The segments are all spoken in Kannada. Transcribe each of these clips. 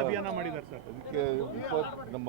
ಅಭಿಯಾನ ಮಾಡಿದ್ದಾರೆ ಸರ್. ಅದಕ್ಕೆ ನಮ್ಮ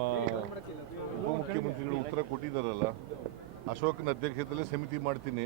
ಉಪಮುಖ್ಯಮಂತ್ರಿಗಳು ಉತ್ತರ ಕೊಟ್ಟಿದ್ದಾರಲ್ಲ, ಅಶೋಕನ ಅಧ್ಯಕ್ಷತೆಯಲ್ಲಿ ಸಮಿತಿ ಮಾಡ್ತೀನಿ,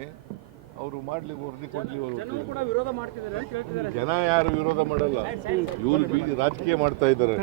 ಅವರು ಮಾಡ್ಲಿ, ವರದಿ ಕೊಡ್ಲಿ. ಜನ ಯಾರು ವಿರೋಧ ಮಾಡಲ್ಲ, ಇವರು ರಾಜಕೀಯ ಮಾಡ್ತಾ ಇದ್ದಾರೆ.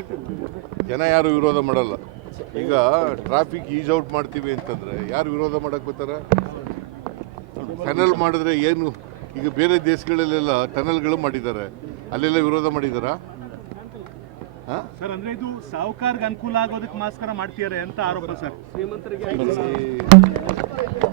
ಜನ ಯಾರು ವಿರೋಧ ಮಾಡಲ್ಲ. ಈಗ ಟ್ರಾಫಿಕ್ ಈಸ್ ಔಟ್ ಮಾಡ್ತೀವಿ ಅಂತಂದ್ರೆ ಯಾರು ವಿರೋಧ ಮಾಡಕ್ ಬರ್ತಾರ? ಟನಲ್ ಮಾಡಿದ್ರೆ ಏನು, ಈಗ ಬೇರೆ ದೇಶಗಳಲ್ಲೆಲ್ಲ ಟನಲ್ಗಳು ಮಾಡಿದ್ದಾರೆ, ಅಲ್ಲೆಲ್ಲ ವಿರೋಧ ಮಾಡಿದಾರಾ? ಸರ್, ಅಂದ್ರೆ ಇದು ಸಾಹುಕಾರ್ಗೆ ಅನುಕೂಲ ಆಗೋದಕ್ಕೆ ಮಾಸ್ಕರ ಮಾಡ್ತಿದ್ದಾರೆ ಅಂತ ಆರೋಪ ಸರ್.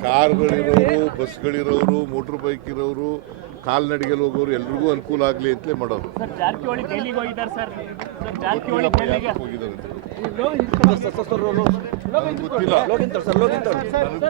ಕಾರ್ಗಳಿರೋರು, ಬಸ್ಗಳಿರೋರು, ಮೋಟರ್ ಬೈಕ್ ಇರೋರು, ಕಾಲ್ನಡಿಗೆಲ್ಲಿ ಹೋಗೋರು ಎಲ್ರಿಗೂ ಅನುಕೂಲ ಆಗಲಿ ಅಂತಲೇ ಮಾಡೋದು.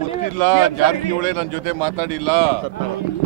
ಗೊತ್ತಿಲ್ಲ, ಜಾರಕಿಹೊಳಿ ನನ್ನ ಜೊತೆ ಮಾತಾಡಿಲ್ಲ,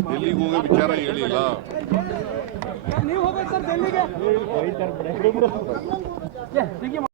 ಡೆಲ್ಲಿಗೆ ಹೋಗೋ ವಿಚಾರ ಹೇಳಿಲ್ಲ.